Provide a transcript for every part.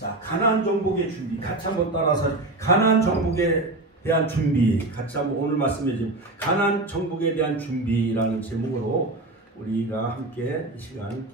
자, 가나안 정복의 준비. 같이 한번 따라서 가나안 정복에 대한 준비. 같이 한번 오늘 말씀해 주신 가나안 정복에 대한 준비라는 제목으로 우리가 함께 이 시간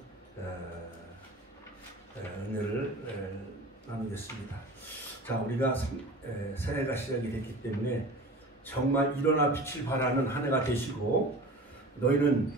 은혜를 나누겠습니다. 자, 우리가 새해가 시작이 됐기 때문에 정말 일어나 빛을 발하는 한 해가 되시고, 너희는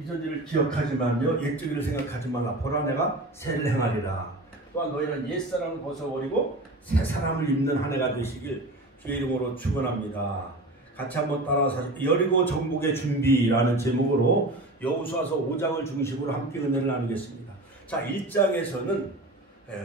이전 일을 기억하지 말며 옛적 일을 생각하지 말라. 보라, 내가 새를 행하리라. 또한 너희는 옛사람을 벗어버리고 새사람을 입는 한 해가 되시길 주의 이름으로 축원합니다. 같이 한번 따라서 여리고 정복의 준비라는 제목으로 여호수아서 5장을 중심으로 함께 은혜를 나누겠습니다. 자, 1장에서는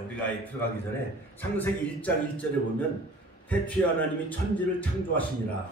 우리가 들어가기 전에 창세기 1장 1절에 보면 태초에 하나님이 천지를 창조하시니라.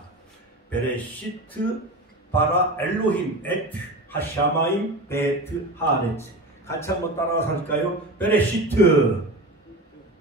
베레시트 바라 엘로힘 에트 하샤마임 베트 하레츠. 같이 한번 따라서 할까요? 베레시트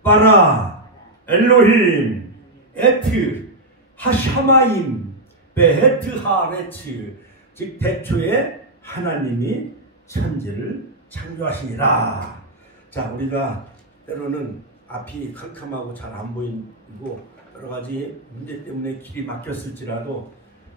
바라 엘로힘 에트 하샤마임 베트 하레츠. 즉 태초에 하나님이 천지를 창조하시니라. 자, 우리가 때로는 앞이 캄캄하고 잘 안 보이고 여러 가지 문제 때문에 길이 막혔을지라도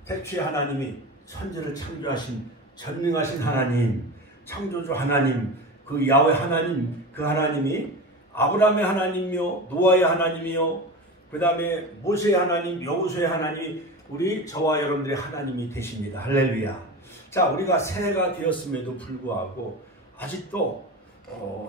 태초에 하나님이 천지를 창조하신 전능하신 하나님, 창조주 하나님, 그 야훼 하나님, 그 하나님이 아브라함의 하나님이요, 노아의 하나님이요, 그 다음에 모세의 하나님, 여호수아의 하나님이 우리 저와 여러분들의 하나님이 되십니다. 할렐루야. 자, 우리가 새해가 되었음에도 불구하고 아직도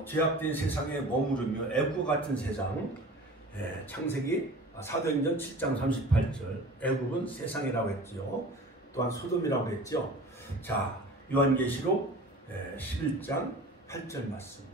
죄악된 세상에 머무르며 애국 같은 세상, 창세기 사도행전 7장 38절, 애국은 세상이라고 했죠. 또한 소돔이라고 했죠. 자, 요한계시록 11장 8절 말씀.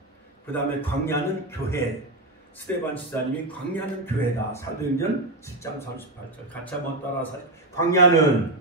그 다음에 광야는 교회. 스데반 지사님이 광야는 교회다. 사도행전 7장 38절. 같이 한번 따라서 광야는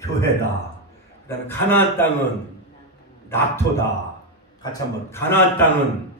교회다. 그 다음에 가나안 땅은 낙토다. 같이 한번 가나안 땅은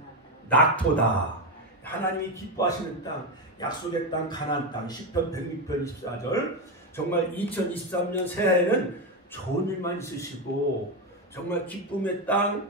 낙토다. 하나님이 기뻐하시는 땅, 약속의 땅, 가나안 땅. 시편 106편 24절. 정말 2023년 새해에는 좋은 일만 있으시고 정말 기쁨의 땅,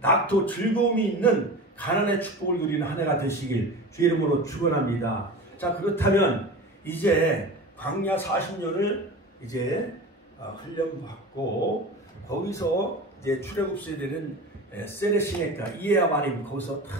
낙토, 즐거움이 있는 가나안의 축복을 누리는 한 해가 되시길 주의 이름으로 축원합니다. 자, 그렇다면 이제 광야 40년을 이제 훈련받고 거기서 이제 출애굽시에 되는 세레시네가 이에아바림, 거기서 다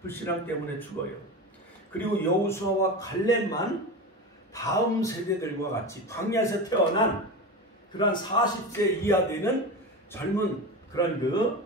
불신앙 때문에 죽어요. 그리고 여호수아와 갈렙만 다음 세대들과 같이 광야에서 태어난 그러한 40세 이하 되는 젊은 그런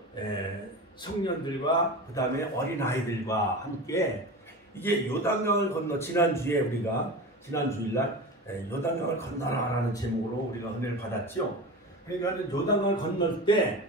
청년들과 그 다음에 어린아이들과 함께 이제 요단강을 건너, 지난주에 우리가 지난주일날 요단강을 건너라라는 제목으로 우리가 은혜를 받았죠. 그러니까 요단강을 건널 때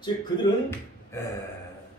즉 그들은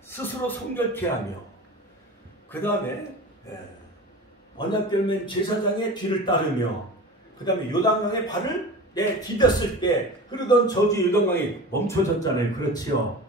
스스로 성결케 하며 그 다음에 언약궤를 제사장의 뒤를 따르며 그 다음에 요단강에 발을 디뎠을 때 흐르던 저주 요단강이 멈춰졌잖아요. 그렇지요.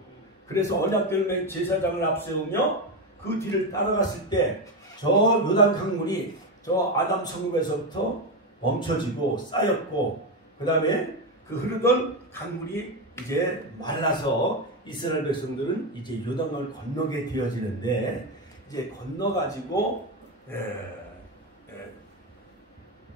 그래서 언약궤를 제사장을 앞세우며 그 뒤를 따라갔을 때 저 요단 강물이 저 아담 성읍에서부터 멈춰지고 쌓였고 그 다음에 그 흐르던 강물이 이제 말라서 이스라엘 백성들은 이제 요단강을 건너게 되어지는데, 이제 건너가지고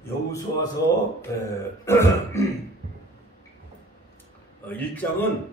여호수아서 1장은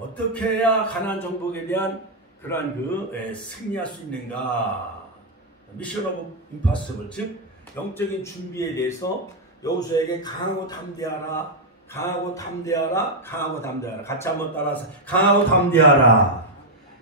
어떻게 해야 가나안 정복에 대한 그러한 승리할 수 있는가, 미션 오브 임파서블, 즉 영적인 준비에 대해서 여호수아에게 강하고 담대하라, 강하고 담대하라, 강하고 담대하라. 같이 한번 따라서 강하고 담대하라,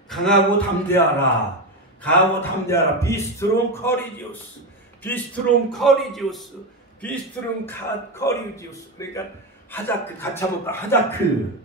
강하고 담대하라, 강하고 담대하라. Be strong, courageous. Be strong, courageous. Be strong, courageous. 그러니까 하자크, 같이 한번 하자크,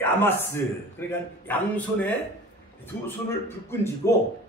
야마스. 그러니까 양손에 두 손을 불끈쥐고,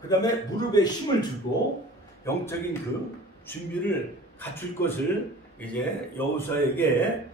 그 다음에 무릎에 힘을 주고 영적인 그 준비를 갖출 것을 이제 여호수아에게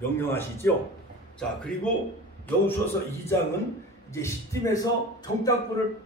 명령하시죠. 자, 그리고 여호수아서 2장은 이제 시딤에서 정탐꾼을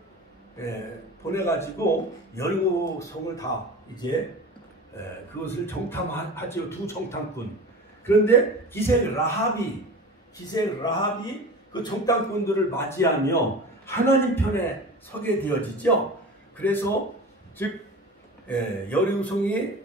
보내가지고 여리고 성을 다 이제 그것을 정탐하죠. 두 정탐꾼. 그런데 기생 라합이 그 정탐꾼들을 맞이하며 하나님 편에 서게 되어지죠. 그래서 즉 여리고성이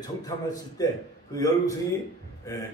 정탐했을 때 그 여리고성이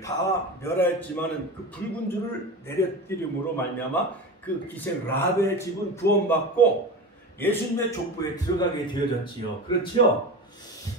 다 멸하였지만은 그 붉은 줄을 내려뜨림으로 말미암아 그 기생 라합의 집은 구원받고 예수님의 족보에 들어가게 되어졌지요. 그렇지요?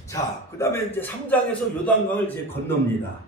자, 그 다음에 이제 3장에서 요단강을 이제 건넙니다.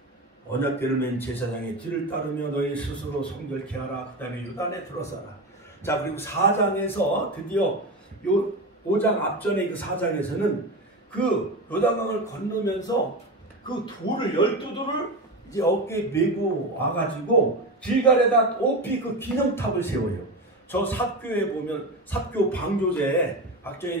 언약궤를 맨 제사장의 뒤를 따르며 너희 스스로 성결케 하라. 그 다음에 요단에 들어서라. 자, 그리고 4장에서 드디어 요 5장 앞전에 그 4장에서는 그 요단강을 건너면서 그 돌을 12돌을 이제 어깨에 메고 와가지고 길갈에다 높이 그 기념탑을 세워요. 저 삽교에 보면 삽교 방조제에 박정희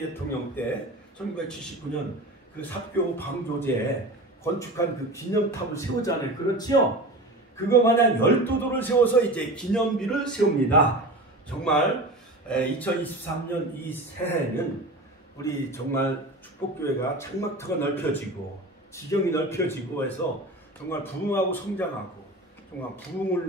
대통령 때 1979년 그 삽교 방조제에 건축한 그 기념탑을 세우잖아요. 그렇지요? 그거 마냥 12돌을 세워서 이제 기념비를 세웁니다. 정말 2023년 이 새해는 우리 정말 축복교회가 장막터가 넓혀지고 지경이 넓혀지고 해서 정말 부흥하고 성장하고 정말 부흥을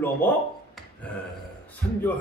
넘어 선교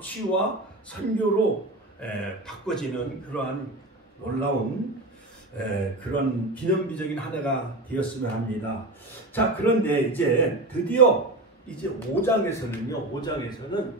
치유와 선교로 바꿔지는 그러한 놀라운 그런 기념비적인 한 해가 되었으면 합니다. 자, 그런데 이제 드디어 이제 5장에서는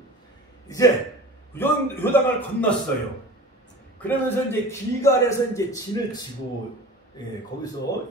이제 요단강을 건넜어요. 그러면서 이제 길갈에서 이제 진을 치고 거기서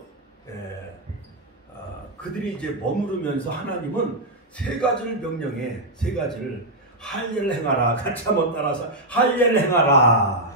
그들이 이제 머무르면서 하나님은 세 가지를 명령해. 세 가지를 할례를 행하라. 같이 한번 따라서 할례를 행하라.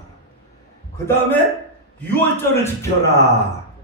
그 다음에 유월절을 지켜라.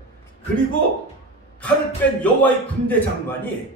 그리고 칼을 뺀 여호와의 군대 장관이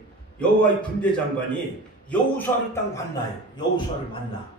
여호수아를 딱 만나요. 여호수아를 만나.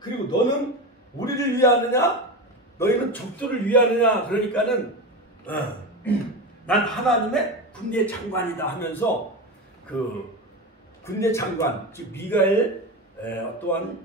그리고 너는 우리를 위하느냐? 너희는 적들을 위하느냐? 그러니까는 난 하나님의 군대 장관이다 하면서 그 군대 장관, 즉 미가엘 어떠한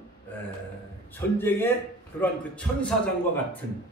전쟁의 그러한 그 천사장과 같은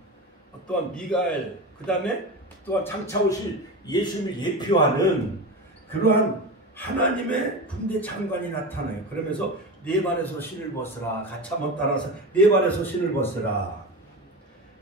어떠한 미가엘, 그 다음에 또한 장차 오실 예수님을 예표하는 그러한 하나님의 군대 장관이 나타나요. 그러면서 네 발에서 신을 벗으라. 같이 한번 따라서 네 발에서 신을 벗으라.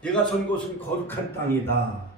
내가 선 곳은 거룩한 땅이다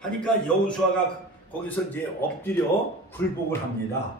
하니까 여호수아가 거기서 이제 엎드려 굴복을 합니다.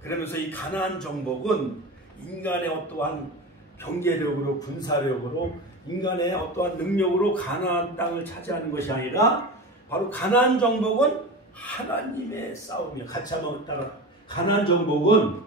그러면서 이 가나안 정복은 인간의 어떠한 경제력으로 군사력으로 인간의 어떠한 능력으로 가나안 땅을 차지하는 것이 아니라 바로 가나안 정복은 하나님의 싸움이에요. 같이 한번 따라. 가나안 정복은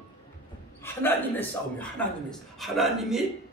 하나님의 싸움이에요. 하나님이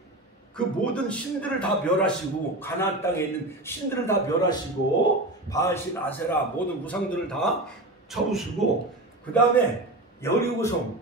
그 모든 신들을 다 멸하시고 가나안 땅에 있는 신들을 다 멸하시고 바알신, 아세라 모든 우상들을 다 쳐부수고 그 다음에 여리고성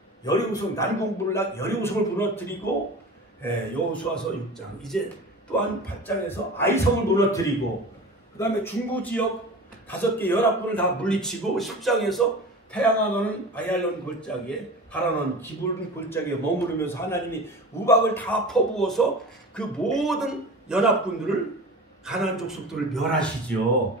난공불락 여리고성을 무너뜨리고 여호수아서 6장 이제 또한 8장에서 아이성을 무너뜨리고 그 다음에 중부지역 5개 연합군을 다 물리치고 10장에서 태양하는 아얄론 골짜기에 하라는 기브론 골짜기에 머무르면서 하나님이 우박을 다 퍼부어서 그 모든 연합군들을 가나안 족속들을 멸하시죠.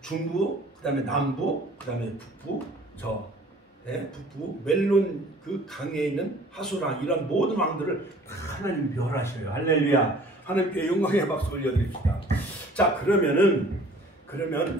중부, 그 다음에 남부, 그 다음에 북부, 북부 멜론 그 강에 있는 하소랑 이런 모든 왕들을 하나님 멸하셔요. 할렐루야. 하나님께 영광의 박수 올려드립시다. 자, 그러면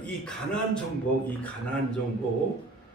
이 가나안 정복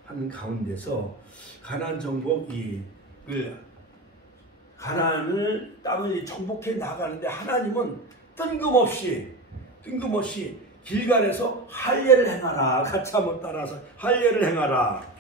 하는 가운데서 가나안 정복이 가나안을 땅을 정복해 나가는데 하나님은 뜬금없이 길갈에서 할례를 행하라. 같이 한번 따라서 할례를 행하라.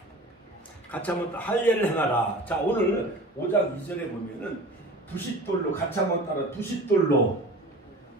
자, 오늘 5장 2절에 보면은 부싯돌로 같이 한번 따라 부싯돌로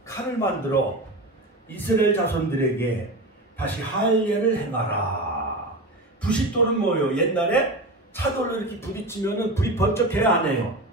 칼을 만들어 이스라엘 자손들에게 다시 할례를 행하라. 부싯돌은 뭐예요? 옛날에 차돌로 이렇게 부딪히면은 불이 번쩍해야 안 해요.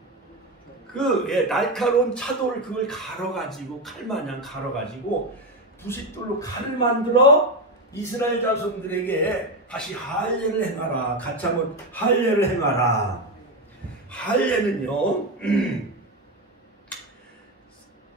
날카로운 차돌 그걸 갈아가지고 칼마냥 갈아가지고 부싯돌로 칼을 만들어 이스라엘 자손들에게 다시 할례를 행하라. 같이 한번 할례를 행하라. 할례는요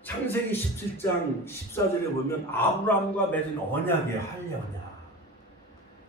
창세기 17장 14절에 보면 아브라함과 맺은 언약이에요. 할례 언약.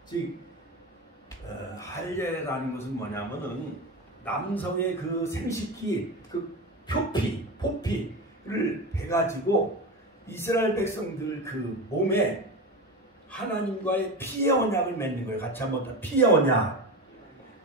즉 할례라는 것은 뭐냐면은 남성의 그 생식기, 그 포피를 해가지고 이스라엘 백성들 그 몸에 하나님과의 피의 언약을 맺는 거예요. 같이 한번 더. 피의 언약.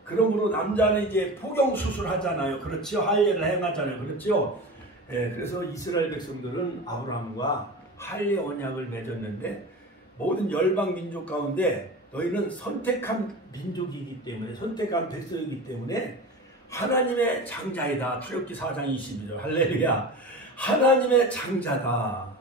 그러므로 남자는 이제 포경수술 하잖아요. 그렇죠. 할례를 행하잖아요. 그렇죠. 예, 그래서 이스라엘 백성들은 아브라함과 할례 언약을 맺었는데 모든 열방 민족 가운데 너희는 선택한 민족이기 때문에 선택한 백성이기 때문에 하나님의 장자이다. 출애굽기 4장 22절. 할렐루야. 하나님의 장자다.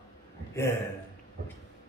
예.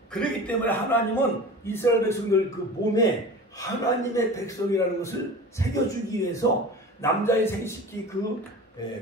그렇기 때문에 하나님은 이스라엘 백성들 그 몸에 하나님의 백성이라는 것을 새겨주기 위해서 남자의 생식기 그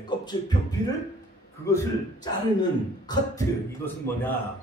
껍질 표피를 그것을 자르는 커트. 이것은 뭐냐?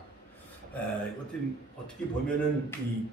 어떻게 보면은 이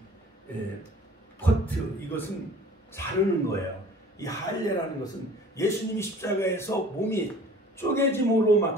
커트 이것은 자르는 거예요. 이 할례라는 것은 예수님이 십자가에서 몸이 쪼개짐으로만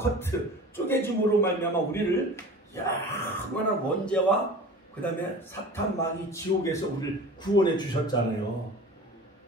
쪼개짐으로 말미암아 우리를 영원한 원죄와 그 다음에 사탄 마귀 지옥에서 우리를 구원해 주셨잖아요.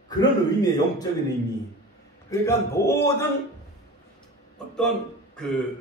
그런 의미의 영적인 의미. 그러니까 모든 어떤 그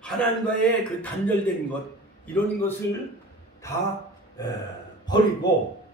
하나님과의 그 단절된 것 이런 것을 다 버리고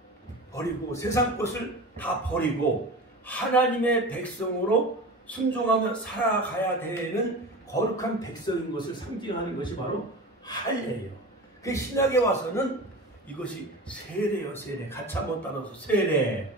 세상 것을 다 버리고 하나님의 백성으로 순종하며 살아가야 되는 거룩한 백성인 것을 상징하는 것이 바로 할례예요. 그 신약에 와서는 이것이 세례요, 세례. 같이 한번 따라서 세례.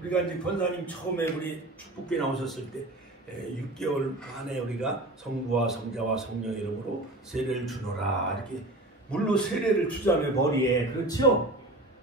우리가 이제 권사님 처음에 우리 축복교회 나오셨을 때 6개월 만에 우리가 성부와 성자와 성령 이름으로 세례를 주노라 이렇게 물로 세례를 주잖아요. 머리에. 그렇죠?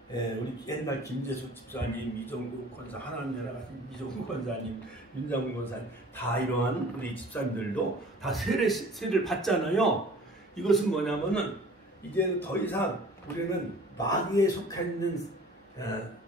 우리 옛날 김재숙 집사님, 이정구 권사, 하나님 나라 가신 이정구 권사님, 윤장훈 권사님 다 이러한 우리 집사님들도 다 세례를 받잖아요. 이것은 뭐냐면은 이제는 더 이상 우리는 마귀에 속해 있는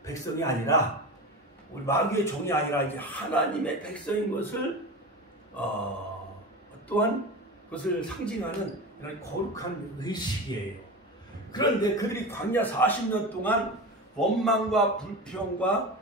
백성이 아니라 우리 마귀의 종이 아니라 이제 하나님의 백성인 것을 또한 그것을 상징하는 이런 거룩한 의식이에요. 그런데 그들이 광야 40년 동안 원망과 불평과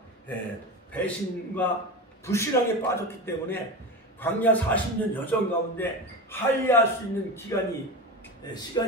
배신과 불신앙에 빠졌기 때문에 광야 40년 여정 가운데 할례할 수 있는 시간이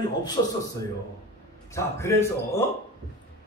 없었어요. 자, 그래서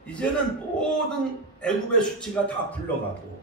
이제는 모든 애굽의 수치가 다 불러가고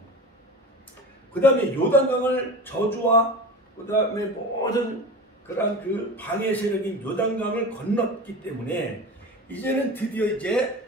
그 다음에 요단강을 저주와 그 다음에 모든 그런 그 방해 세력인 요단강을 건넜기 때문에 이제는 드디어 이제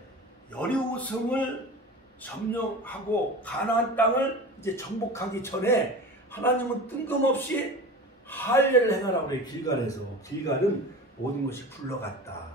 여리고성을 점령하고 가나안 땅을 이제 정복하기 전에 하나님은 뜬금없이 할례를 행하라고 그래요. 길갈에서. 길갈은 모든 것이 굴러갔다.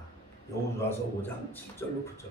여호수아서 5장 7절로 9절.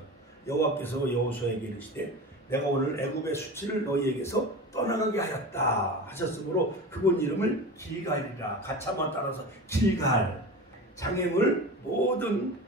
여호와께서 여호수아에게 이르시되 내가 오늘 애굽의 수치를 너희에게서 떠나가게 하였다 하셨으므로 그곳 이름을 길갈이라. 같이 한번 따라서 길갈. 장애물 모든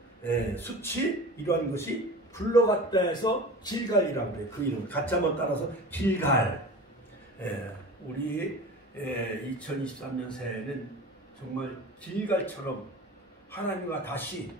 수치 이러한 것이 굴러갔다 해서 길갈이라고 그래요. 그 이름 같이 한번 따라서 길갈. 우리 2023년 새해는 정말 길갈처럼 하나님과 다시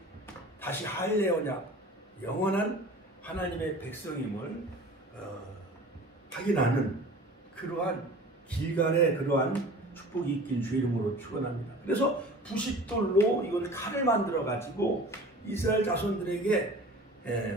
할례 언약 영원한 하나님의 백성임을 확인하는 그러한 길갈의 그러한 축복이 있길 주의 이름으로 축원합니다. 그래서 부싯돌로 이걸 칼을 만들어 가지고 이스라엘 자손들에게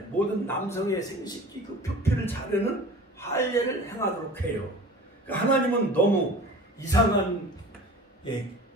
모든 남성의 생식기 그 표피를 자르는 할례를 행하도록 해요. 하나님은 너무 이상한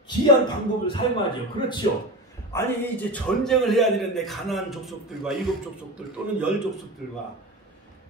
기이한 방법을 사용하죠. 그렇죠? 아니 이제 전쟁을 해야 되는데 가나안 족속들과 7 족속들 또는 10 족속들과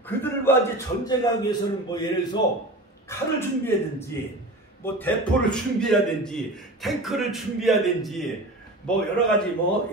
그들과 이제 전쟁하기 위해서는 뭐 예를 들어서 칼을 준비해야든지 뭐 대포를 준비해야든지 탱크를 준비해야든지 뭐 여러 가지 여러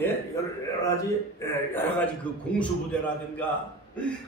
가지 그 공수부대라든가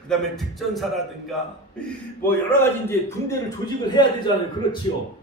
그다음에 특전사라든가 뭐 여러 가지 이제 군대를 조직을 해야 되잖아요. 그렇지요?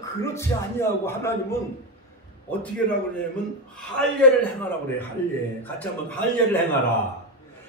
그렇지 아니하고 하나님은 어떻게 하라고 그러냐면 할례를 행하라고 그래요. 할례. 같이 한번 할례를 행하라.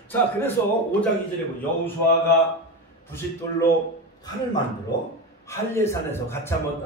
자, 그래서 5장 2절에 보면 여호수아가 부싯돌로 칼을 만들어 할례산에서 같이 한번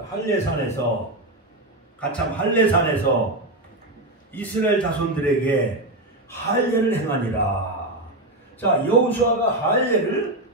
할례산에서 이스라엘 자손들에게 할례를 행하니라. 자, 여호수아가 할례를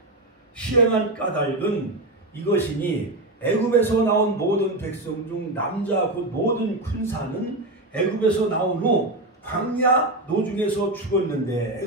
시행한 까닭은 이것이니 애굽에서 나온 모든 백성 중 남자 곧 모든 군사는 애굽에서 나온 후 광야 노중에서 죽었는데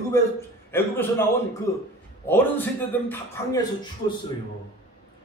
애굽에서 나온 그 어른 세대들은 다 광야에서 죽었어요.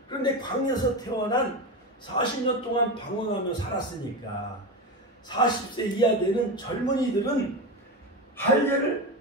그런데 광야에서 태어난 40년 동안 방황하며 살았으니까 40세 이하 되는 젊은이들은 할례를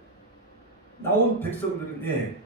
나온 백성들은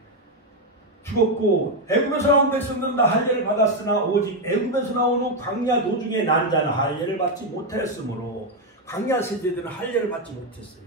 죽었고 애굽에서 나온 백성들은 다 할례를 받았으나 오직 애굽에서 나온 후 광야 노중에 난 자는 할례를 받지 못하였으므로 광야 세대들은 할례를 받지 못했어요.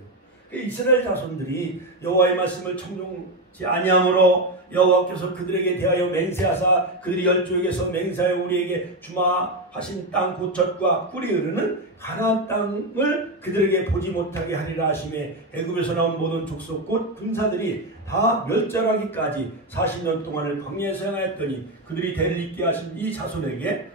이스라엘 자손들이 여호와의 말씀을 청종치 아니함으로 여호와께서 그들에게 대하여 맹세하사 그들이 열조에게서 맹세하여 우리에게 주마하신 땅 곧 젖과 꿀이 흐르는 가나안 땅을 그들에게 보지 못하게 하리라 하시매 애굽에서 나온 모든 족속 곧 군사들이 다 멸절하기까지 40년 동안을 광야에서 행하였더니 그들이 대를 잇게 하신 이 자손에게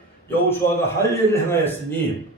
여호수아가 할례를 행하였으니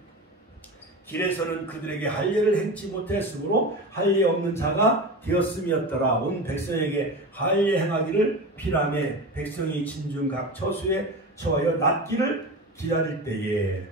길에서는 그들에게 할례를 행치 못했으므로 할례 없는 자가 되었음이었더라. 온 백성에게 할례 행하기를 피라매 백성이 진중 각 처소에 처하여 낫기를 기다릴 때에.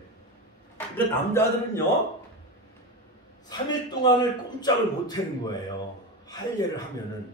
근데 남자들은요 3일 동안을 꼼짝을 못하는 거예요. 할례를 하면은.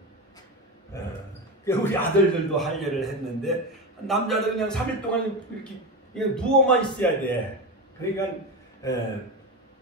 우리 아들들도 할례를 했는데 남자들은 그냥 3일 동안 이렇게 그냥 누워만 있어야 돼. 그러니까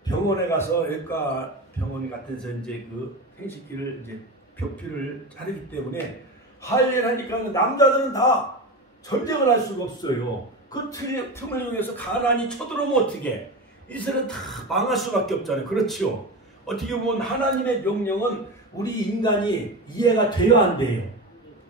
병원에 가서 외과 병원 같은 데서 이제 그 생식기를 이제 표피를 자르기 때문에 할례를 하니까 남자들은 다 전쟁을 할 수가 없어요. 그 틈을 이용해서 가나안이 쳐들어오면 어떻게? 이스라엘은 다 망할 수밖에 없잖아요. 그렇죠? 어떻게 보면 하나님의 명령은 우리 인간이 이해가 돼요, 안 돼요?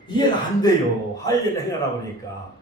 이해가 안 돼요. 할례를 행하라고 하니까.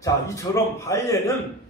자, 이처럼 할례는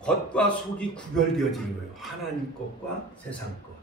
겉과 속이 구별되어지는 거예요. 하나님 것과 세상 것.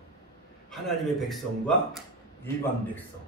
하나님의 백성과 일반 백성.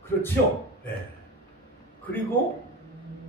그렇죠? 그리고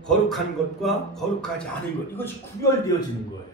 거룩한 것과 거룩하지 않은 것. 이것이 구별되어지는 거예요.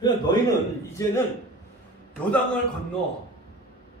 그러니까 너희는 이제는 요단을 건너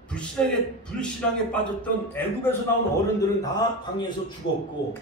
불신앙에 빠졌던 애굽에서 나온 어른들은 다 광야에서 죽었고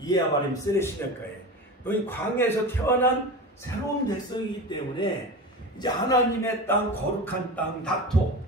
이에야 말하면 세레시네가에 너희 광야에서 태어난 새로운 백성이기 때문에 이제 하나님의 땅, 거룩한 땅, 닥토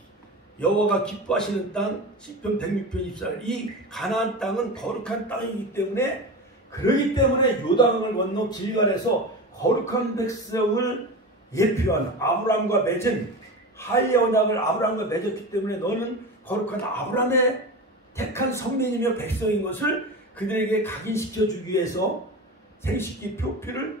여호와가 기뻐하시는 땅, 시편 106편 24절 이 가나안 땅은 거룩한 땅이기 때문에 그러기 때문에 요단강을 건너 길갈에서 거룩한 백성을 예표한 아브라함과 맺은 할례 언약을 아브라함과 맺었기 때문에 너는 거룩한 아브라함의 택한 성민이며 백성인 것을 그들에게 각인시켜 주기 위해서 생식기 표피를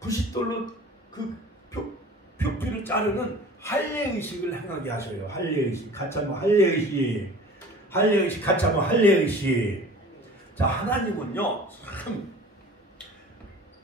부싯돌로 그 표피를 자르는 할례의식을 행하게 하셔요. 할례의식. 같이 한번 할례의식. 할례의식. 같이 한번 할례의식. 자, 하나님은요, 참,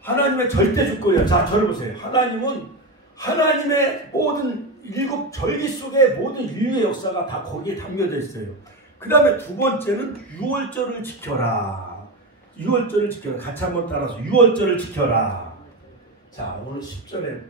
하나님의 절대 주권이에요. 자, 저를 보세요. 하나님은 하나님의 모든 일곱 절기 속에 모든 인류의 역사가 다 거기에 담겨져 있어요. 그 다음에 두 번째는 유월절을 지켜라. 유월절을 지켜라. 같이 한번 따라서 유월절을 지켜라. 자, 오늘 10절에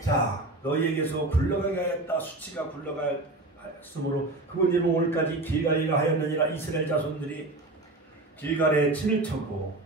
자, 너희에게서 굴러가게 하였다. 수치가 굴러갔으므로 그분 이름 오늘까지 길갈이라 하였느니라. 이스라엘 자손들이 길갈에 진을 쳤고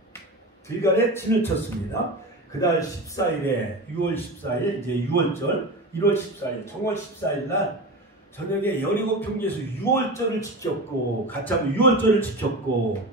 길갈에 진을 쳤습니다. 그달 14일에 6월 14일 이제 6월절 1월 14일 정월 14일 날 저녁에 여리고 평지에서 6월절을 지켰고 같이 한번 6월절을 지켰고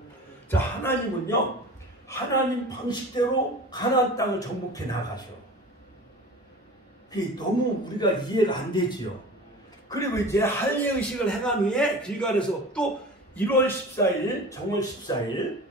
자 하나님은요 하나님 방식대로 가나안 땅을 정복해 나가셔. 그게 너무 우리가 이해가 안 되지요. 그리고 이제 할례의식을 행한 후에 길갈에서 또 1월 14일 정월 14일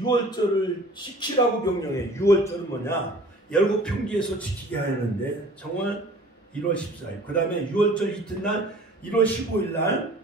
6월절을 지키라고 명령해. 6월절은 뭐냐? 열고 평지에서 지키게 하였는데 정월 1월 14일 그 다음에 6월절 이튿날 1월 15일 날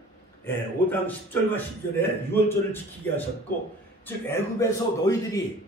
5장 10절과 12절에 6월절을 지키게 하셨고 즉 애굽에서 너희들이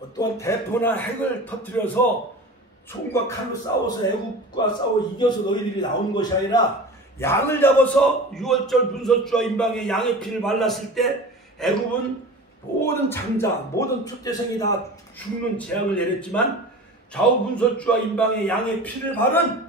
어떠한 대포나 핵을 터뜨려서 총과 칼로 싸워서 애굽과 싸워 이겨서 너희들이 나온 것이 아니라 양을 잡아서 6월절 문설주와 임방에 양의 피를 발랐을 때 애굽은 모든 장자, 모든 출대생이 다 죽는 재앙을 내렸지만 좌우 문설주와 임방에 양의 피를 바른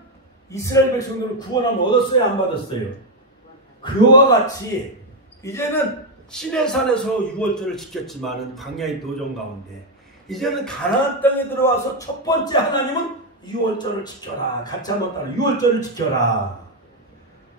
이스라엘 백성들은 구원함을 얻었어요? 안 받았어요? 그와 같이 이제는 시내산에서 유월절을 지켰지만은 광야의 도전 가운데 이제는 가나안 땅에 들어와서 첫 번째 하나님은 유월절을 지켜라. 같이 한번 따라 유월절을 지켜라.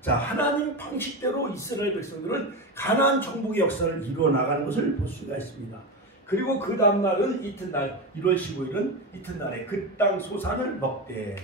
자, 하나님 방식대로 이스라엘 백성들은 가나안 정복의 역사를 이루어 나가는 것을 볼 수가 있습니다. 그리고 그 다음날은 이튿날 1월 15일은 이튿날에 그 땅 소산을 먹되,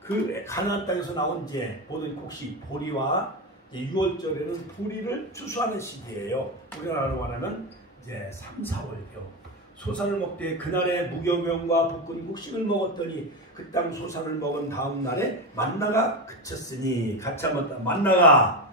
그 가나안 땅에서 나온 이제 모든 곡식 보리와 유월절에는 보리를 추수하는 시기예요. 우리나라로 말하면 이제 3, 4월이요. 소산을 먹되 그날에 무교병과 볶은 곡식을 먹었더니 그 땅 소산을 먹은 다음 날에 만나가 그쳤으니, 같이 한번 만나가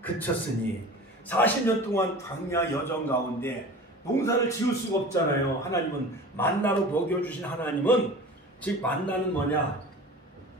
그쳤으니 40년 동안 광야 여정 가운데 농사를 지을 수가 없잖아요. 하나님은 만나로 먹여주신 하나님은, 즉 만나는 뭐냐?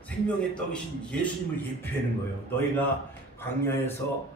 생명의 떡이신 예수님을 예표하는 거예요. 너희가 광야에서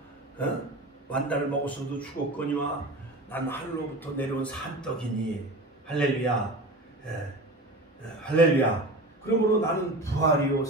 만나를 먹었어도 죽었거니와 난 하늘로부터 내려온 산떡이니 할렐루야. 할렐루야. 그러므로 나는 부활이요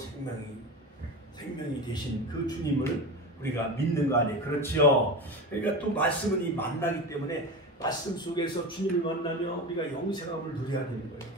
생명이 되신 그 주님을 우리가 믿는 거 아니에요. 그렇지요. 그러니까 또 말씀은 이 만나기 때문에 말씀 속에서 주님을 만나며 우리가 영생함을 누려야 되는 거예요.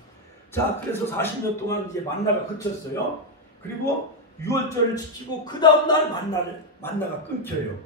자, 그래서 40년 동안 이제 만나가 그쳤어요. 그리고 유월절을 지키고 그 다음날 만나가 끊겨요.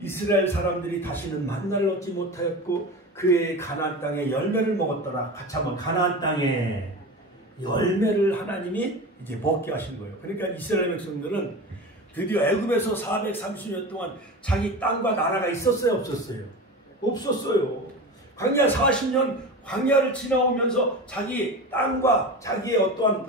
이스라엘 사람들이 다시는 만나를 얻지 못하였고 그의 가나안 땅에 열매를 먹었더라. 같이 한번 가나안 땅에 열매를 하나님이 이제 먹게 하신 거예요. 그러니까 이스라엘 백성들은 드디어 애굽에서 430년 동안 자기 땅과 나라가 있었어요, 없었어요? 없었어요. 광야 40년 광야를 지나오면서 자기 땅과 자기의 어떠한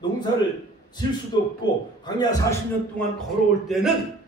농사를 지을 수도 없고, 광야 40년 동안 걸어올 때는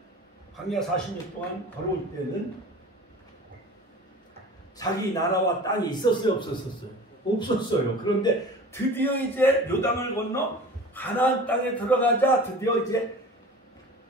자기 나라와 땅이 있었어요, 없었어요? 없었어요. 그런데 드디어 이제 요단을 건너 가나안 땅에 들어가자 드디어 이제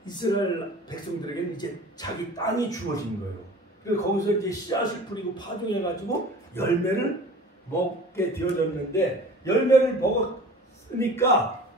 이스라엘 백성들에게는 이제 자기 땅이 주어진 거예요. 그래서 거기서 이제 씨앗을 뿌리고 파종해가지고 열매를 먹게 되어졌는데, 열매를 먹었으니까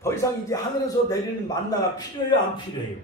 더 이상 이제 하늘에서 내리는 만나가 필요해요, 안 필요해요?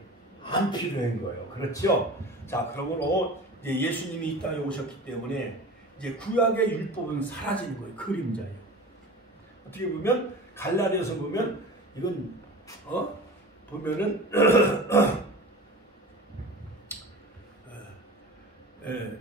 안 필요한 거예요. 그렇죠? 자, 그러므로 이제 예수님이 이 땅에 오셨기 때문에 이제 구약의 율법은 사라진 거예요. 그림자예요. 어떻게 보면 갈라디아서 보면 이건 보면은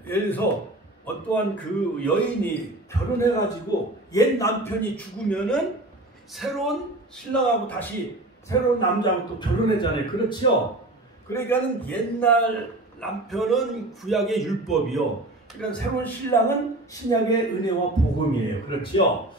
예를 들어서 어떠한 그 여인이 결혼해가지고 옛 남편이 죽으면은 새로운 신랑하고 다시 새로운 남자하고 또 결혼했잖아요. 그렇죠? 그러니까는 옛날 남편은 구약의 율법이요. 그러니까 새로운 신랑은 신약의 은혜와 복음이에요. 그렇죠?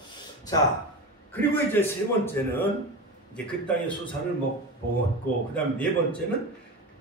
자, 그리고 이제 세 번째는 이제 그 땅의 소산을 먹었고, 그 다음 네 번째는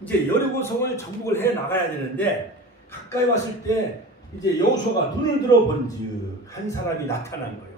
이제 여리고성을 정복을 해 나가야 되는데, 가까이 왔을 때 이제 여호수아가 눈을 들어본즉 한 사람이 나타난 거예요.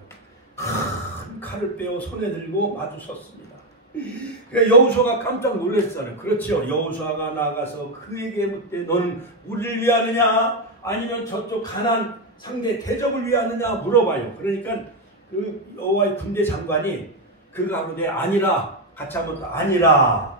큰 칼을 빼어 손에 들고 마주 섰습니다. 그러니까 여호수아가 깜짝 놀랐잖아요. 그렇죠? 여호수아가 나가서 그에게 묻되 너는 우리를 위하느냐 아니면 저쪽 가나안 상대 대적을 위하느냐 물어봐요. 그러니까 그 여호와의 군대 장관이 그가 하는데 아니라, 같이 한번 더 아니라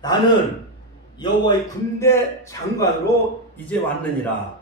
나는 여호와의 군대 장관으로 이제 왔느니라.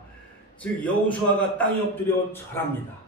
즉 여호수아가 땅에 엎드려 절합니다.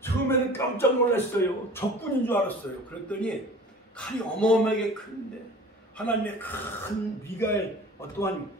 처음에는 깜짝 놀랐어요. 적군인 줄 알았어요. 그랬더니 칼이 어마어마하게 큰데 하나님의 큰 미가엘, 어떠한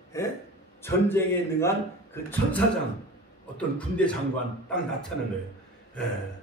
전쟁에 능한 그 천사장, 어떤 군대 장관 딱 나타나는 거예요.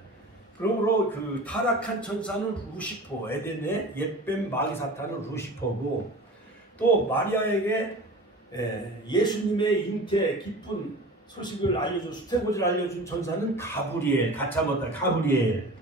그러므로 그 타락한 천사는 루시퍼, 에덴의 옛뱀 마귀 사탄은 루시퍼고, 또 마리아에게 예수님의 잉태 기쁜 소식을 알려준, 수태고지를 알려준 천사는 가브리엘, 같이 한번 더 가브리엘.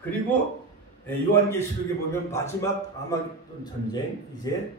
그리고 요한계시록에 보면 마지막 아마겟돈 전쟁, 이제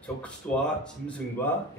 적수와 짐승과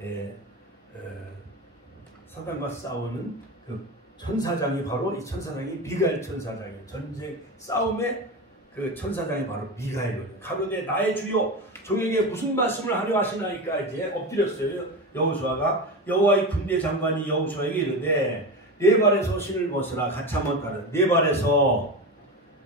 사단과 싸우는 그 천사장이 바로 이 천사장이 미가엘 천사장이에요. 전쟁 싸움의 그 천사장이 바로 미가엘이에요. 가로되 나의 주여 종에게 무슨 말씀을 하려 하시나이까 이제 엎드렸어요. 여호수아가. 여호와의 군대 장관이 여호수아에게 이르되 네 발에서 신을 벗으라. 같이 한번 따라. 네 발에서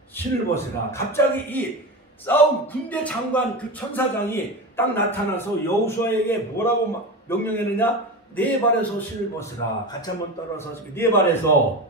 신을 벗으라. 갑자기 이 싸움 군대 장관 그 천사장이 딱 나타나서 여호수아에게 뭐라고 명령했느냐? 네 발에서 신을 벗으라. 같이 한번 따라서 네 발에서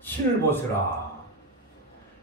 신을 벗으라.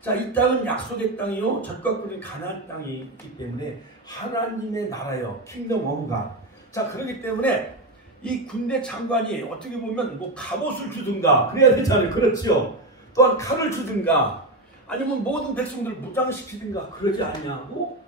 자, 이 땅은 약속의 땅이요, 젖과 꿀인 가나안 땅이 있기 때문에 하나님의 나라요, 킹덤 오브 갓. 자, 그렇기 때문에 이 군대 장관이 어떻게 보면 뭐 갑옷을 주든가 그래야 되잖아요. 그렇죠? 또한 칼을 주든가 아니면 모든 백성들을 무장시키든가 그러지 않냐고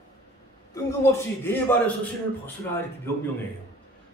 뜬금없이 네 발에서 신을 벗으라 이렇게 명령해요.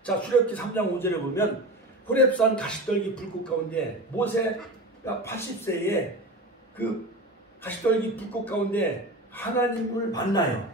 자, 출애굽기 3장 5절에 보면 호렙산 가시떨기 불꽃 가운데 모세가 80세에 그 가시떨기 불꽃 가운데 하나님을 만나요.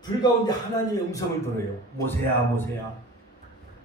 불 가운데 하나님의 음성을 들어요. 모세야, 모세야,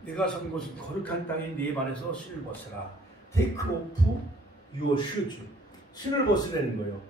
내가 선 곳은 거룩한 땅인 네 발에서 신을 벗으라. Take off your shoes. 신을 벗으라는 거예요.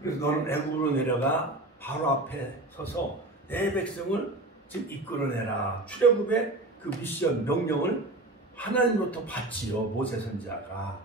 그래서 너는 애굽으로 내려가 바로 앞에 서서 내 백성을 지금 이끌어내라. 출애굽의 그 미션 명령을 하나님으로부터 받지요, 모세 선지자가.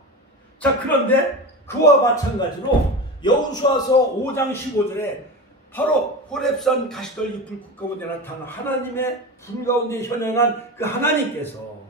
자, 그런데 그와 마찬가지로 여호수아서 5장 15절에 바로 호렙산 가시떨기 불꽃 가운데 나타난 하나님의 불 가운데 현현한 그 하나님께서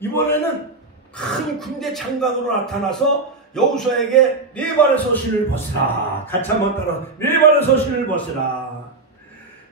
이번에는 큰 군대 장관으로 나타나서 여호수아에게 네 발에서 신을 벗으라. 같이 한번 따라 네 발에서 신을 벗으라.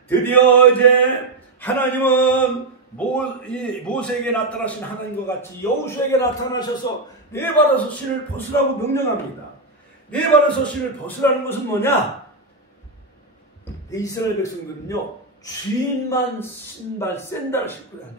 드디어 이제 하나님은 모세에게 나타나신 하나님과 같이 여호수아에게 나타나셔서 네 발에서 신을 벗으라고 명령합니다. 네 발에서 신을 벗으라는 것은 뭐냐? 이스라엘 백성들은요, 주인만 신발, 샌들을 신고 다녀.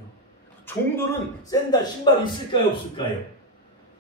종들은 샌들, 신발이 있을까요, 없을까요?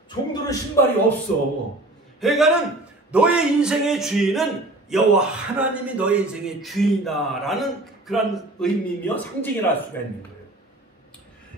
종들은 신발이 없어. 그러니까는 너의 인생의 주인은 여호와 하나님이 너의 인생의 주인이다라는 그런 의미며 상징이라 할 수가 있는 거예요.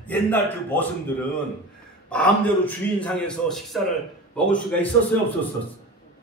옛날 그 머슴들은 마음대로 주인상에서 식사를 먹을 수가 있었어요, 없었어요?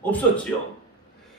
없었지요.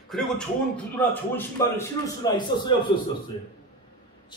그리고 좋은 구두나 좋은 신발을 신을 수나 있었어요, 없었어요?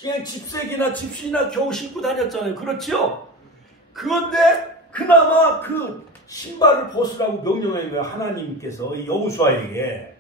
그냥 집색이나 집신이나 겨우 신고 다녔잖아요. 그렇죠? 그런데 그나마 그 신발을 벗으라고 명령한 거예요, 하나님께서 여호수아에게.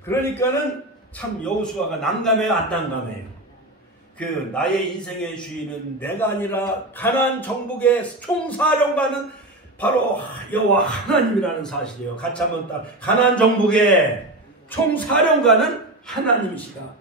그러니까는 참 여호수아가 난감해요, 안 난감해요? 그 나의 인생의 주인은 내가 아니라 가나안 정복의 총사령관은 바로 여호와 하나님이라는 사실이에요. 같이 한번 따라 가나안 정복의 총사령관은 하나님이시다.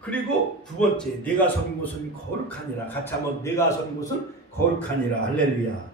그리고 두 번째, 내가 선 곳은 거룩하니라. 같이 한번 내가 선 곳은 거룩하니라. 할렐루야.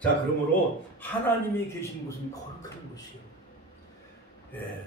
자, 그러므로 하나님이 계신 곳은 거룩한 곳이요. 예,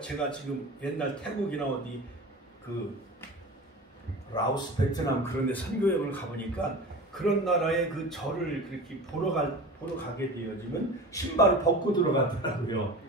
제가 지금 옛날 태국이나 어디 그 라오스, 베트남 그런 데 선교여행을 가보니까 그런 나라의 그 절을 그렇게 보러 가게 되어지면 신발을 벗고 들어가더라고요.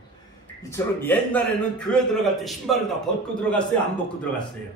이처럼 옛날에는 교회 들어갈 때 신발을 다 벗고 들어갔어요? 안 벗고 들어갔어요?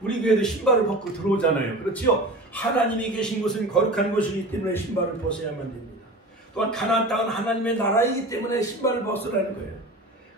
우리 교회도 신발을 벗고 들어오잖아요. 그렇죠? 하나님이 계신 곳은 거룩한 곳이기 때문에 신발을 벗어야만 됩니다. 또한 가나안 땅은 하나님의 나라이기 때문에 신발을 벗으라는 거예요.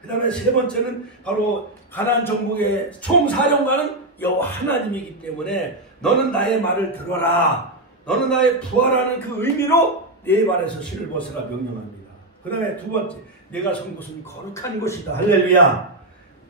그 다음에 세 번째는 바로 가나안 정복의 총사령관은 여호와 하나님이기 때문에 너는 나의 말을 들어라. 너는 나의 부하라는 그 의미로 네 발에서 신을 벗으라 명령합니다. 그 다음에 두 번째, 내가 선 곳은 거룩한 곳이다. 할렐루야.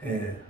예.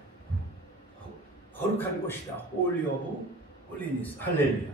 거룩한 곳이다. Holy of Holiness. 할렐루야.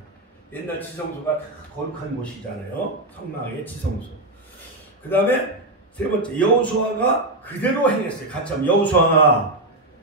옛날 지성소가 거룩한 곳이잖아요. 성막의 지성소. 그 다음에 세 번째, 여호수아가 그대로 행했어요. 같이 한번 여호수아가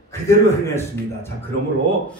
그대로 행했습니다. 자, 그러므로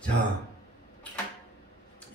자,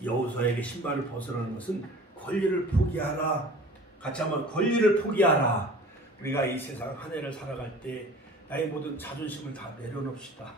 여호수아에게 신발을 벗으라는 것은 권리를 포기하라. 같이 한번 권리를 포기하라. 우리가 이 세상 한 해를 살아갈 때 나의 모든 자존심을 다 내려놓읍시다.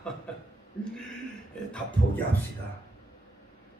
다 포기합시다.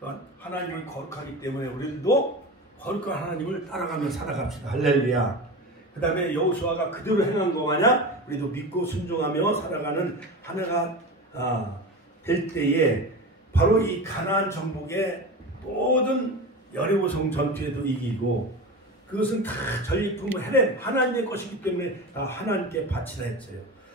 또한 하나님은 거룩하기 때문에 우리도 거룩한 하나님을 따라가며 살아갑시다. 할렐루야. 그 다음에 여호수아가 그대로 행한 거 마냥 우리도 믿고 순종하며 살아가는 한 해가 될 때에 바로 이 가나안 정복의 모든 여리고성 전투에도 이기고 그것은 다 전리품 헤렘 하나님의 것이기 때문에 다 하나님께 바치라 했어요.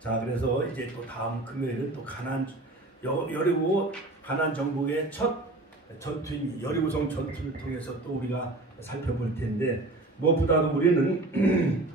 자, 그래서 이제 또 다음 금요일은 또 여리고 가나안 정복의 첫 전투인 여리고성 전투를 통해서 또 우리가 살펴볼 텐데 무엇보다도 우리는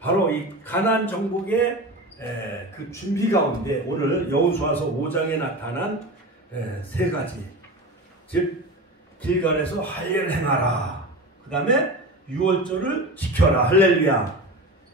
바로 이 가나안 정복의 그 준비 가운데 오늘 여호수아서 5장에 나타난 세 가지. 즉 길갈에서 할례를 행하라. 그 다음에 유월절을 지켜라. 할렐루야.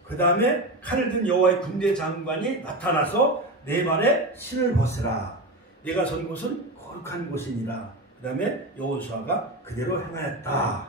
그 다음에 칼을 든 여호와의 군대 장관이 나타나서 내 발에 신을 벗으라. 내가 선 곳은 거룩한 곳이니라. 그 다음에 여호수아가 그대로 행하였다.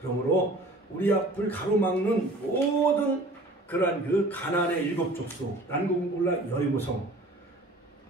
그러므로 우리 앞을 가로막는 모든 그러한 그 가나안의 일곱 족속, 난공불락 여리고성,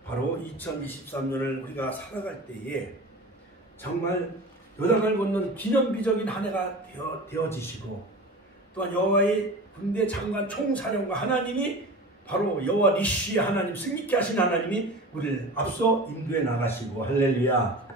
바로 2023년을 우리가 살아갈 때에 정말 요단을 건넌 기념비적인 한 해가 되어지시고, 또한 여호와의 군대 장관 총사령과 하나님이 바로 여호와 니시 하나님, 승리케 하신 하나님이 우리를 앞서 인도해 나가시고, 할렐루야.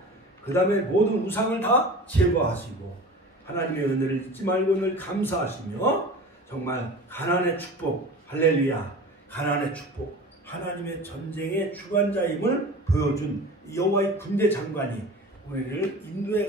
그 다음에 모든 우상을 다 제거하시고 하나님의 은혜를 잊지 말고 늘 감사하시며 정말 가나안의 축복, 할렐루야. 가나안의 축복, 하나님의 전쟁의 주관자임을 보여준 여호와의 군대 장관이 우리를 인도해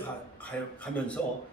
가면서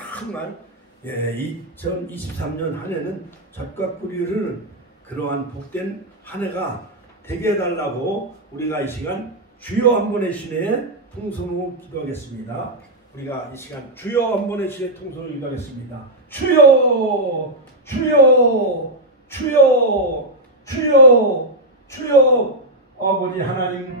정말 2023년 한 해는 젖과 꿀이 흐르는 그러한 복된 한 해가 되게 해달라고 우리가 이 시간 주여 한 번의 신의 통성으로 기도하겠습니다. 우리가 이 시간 주여 한 번의 신의 통성으로 기도하겠습니다. 주여, 주여, 주여, 주여, 주여. 아버지 하나님,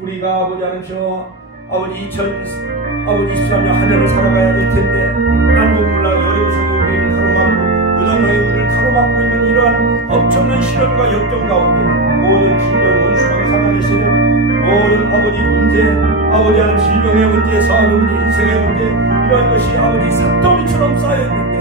우리가 아버지 하나님, 아버지 2023년 한 해를 살아가야 될 텐데, 난공불락 여리고성이 우리를 가로막고 요단강이 우리를 가로막고 있는 이러한 엄청난 시련과 역경 가운데 모든 질병, 원수막을 살아내시는 모든 아버지 문제, 아버지 하나님 질병의 문제, 사업의 문제, 인생의 문제, 이러한 것이 아버지 산더미처럼 쌓여있는데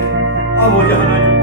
아버지 하나님은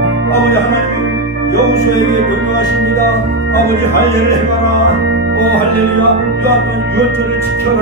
여호수아에게 명령하십니다. 아버지 할례를 행하라. 할렐루야. 이와 또한 유월절을 지켜라.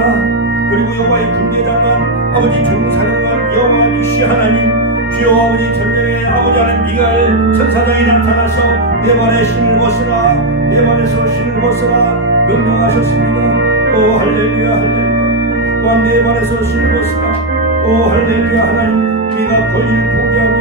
그리고 여호와의 군대장관 아버지 종사령관 여호와 니시 하나님, 주여 아버지 전쟁에 아버지 하나님 미가엘 천사장이 나타나서 내 발에 신을 벗으라, 내 발에서 신을 벗으라 명령하셨습니다. 할렐루야, 할렐루야. 또한 내 발에서 신을 벗으라. 할렐루야. 하나님, 우리가 거리를 포기하며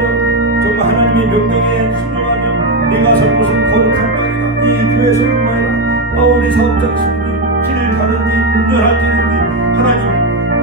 정말 하나님의 명령에 순종하며 내가 선 곳은 거룩한 땅이다. 이 교회에서뿐만 아니라 우리 사업장 스님이 길을 가든지 운전할 때든지 하나님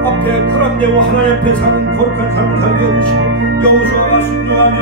앞에 크람되고 하나님 앞에 사는 거룩한 삶을 살게 해주시고, 여호수아가 순종하며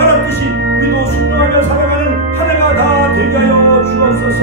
알았듯이 우리도 순종하며 살아가는 한 해가 다 되게 하여 주옵소서.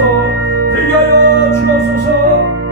되게 하여 주옵소서.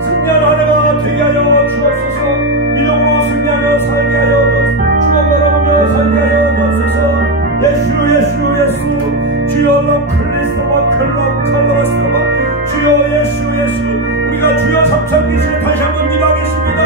승리하는 한 해가 되게 하여 주옵소서. 미력으로 승리하며 살게 하여 주옵 바라보며 살게 하여 주옵소서. 예수 주여 럭클리스토바 칼라스토바 주여 예수 우리가 주여 삼천기를 다시 한번 기도하겠습니다.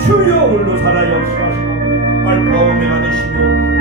주여 홀로 살아 역사하신 아버지, 알파 오메가 되시며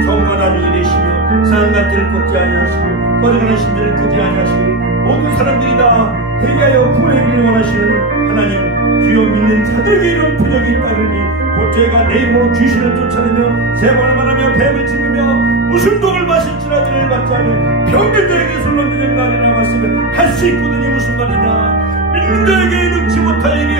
정한 아들이 되시며 산간들을 꺾지 아니하시고 거듭나는 신들을 끄지 아니하시고 모든 사람들이 다 대개하여 구원하기를 원하시는 하나님, 주여 믿는 자들에게 이런 표적이 따르니 곧 저희가 내 이름으로 귀신을 쫓아내며 세번을 말하며 뱀을 짚으며 무슨 독을 마실지라도 받지 않은 병든 자에게 술렁드는 날이라 말씀을 할 수 있거든요. 무슨 말이냐? 믿는 자에게 능치 못할 일이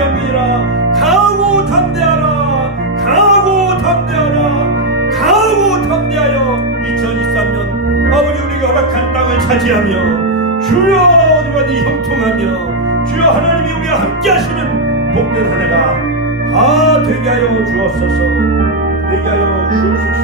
없느니라. 가고 담대하여 2023년 아버지 우리가 허락한 땅을 차지하며 주여 어디가든지 형통하며 주여 하나님이 우리와 함께 하시는 복된 한 해가 다 되게 하여 주옵소서. 되게 하여 주옵소서.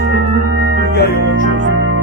되게 하여 주옵소서.